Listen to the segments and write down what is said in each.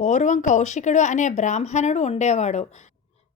పూర్వం కౌశికుడు అనే బ్రాహ్మణుడు ఉండేవాడు.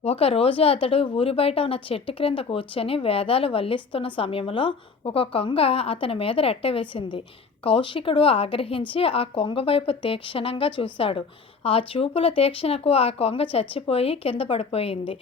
ఒకరోజు అతడు ఊరి బయట ఉన్న చెట్టు క్రింద కూర్చొని వేదాలు వల్లిస్తున్న సమయంలో ఒక కొంగ అతని మీద రెట్ట వేసింది. కౌశికుడు ఆగ్రహించి ఆ కొంగ వైపు తీక్షణంగా చూశాడు. ఆ చూపుల తీక్షణకు ఆ కొంగ చచ్చిపోయి కింద పడిపోయింది.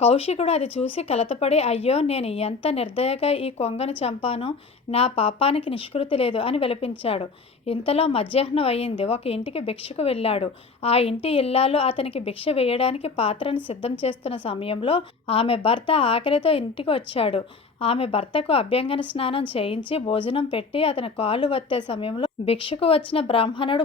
కౌశికుడు అది చూసి కలతపడి, అయ్యో, నేను ఎంత నిర్దయగా ఈ కొంగను చంపానో, నా పాపానికి నిష్కృతి లేదు అని విలపించాడు. ఇంతలో మధ్యాహ్నం అయింది. ఒక ఇంటికి భిక్షకు వెళ్ళాడు. ఆ ఇంటి ఇల్లాలు అతనికి భిక్ష వేయడానికి పాత్రను సిద్ధం చేస్తున్న సమయంలో ఆమె భర్త ఆకలితో ఇంటికి వచ్చాడు. ఆమె భర్తకు అభ్యంగన స్నానం చేయించి భోజనం పెట్టి అతని కాళ్ళు వత్తే సమయంలో భిక్షకు వచ్చిన బ్రాహ్మణుడు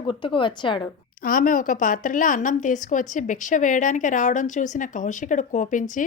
గుర్తుకు వచ్చాడు. ఆమె ఒక పాత్రలో అన్నం తీసుకువచ్చి భిక్ష వేయడానికి రావడం చూసిన కౌశికుడు కోపించి,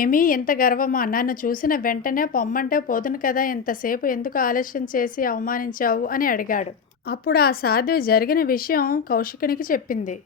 ఏమీ ఇంత గర్వమా? నన్ను చూసిన వెంటనే పొమ్మంటే పోదును కదా, ఇంతసేపు ఎందుకు ఆలస్యం చేసి అవమానించావు అని అడిగాడు. అప్పుడు ఆ సాధ్వి జరిగిన విషయం కౌశికునికి చెప్పింది.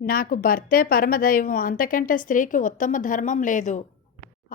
నాకు భర్తే పరమదైవం, అంతకంటే స్త్రీకి ఉత్తమ ధర్మం లేదు.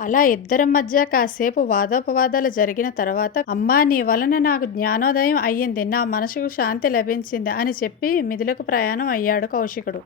అలా ఇద్దరి మధ్య కాసేపు వాదోపవాదాలు జరిగిన తర్వాత, అమ్మా, నీ వలన నాకు జ్ఞానోదయం అయ్యింది, నా మనసుకు శాంతి లభించింది అని చెప్పి మిథిలకు ప్రయాణం అయ్యాడు కౌశికుడు.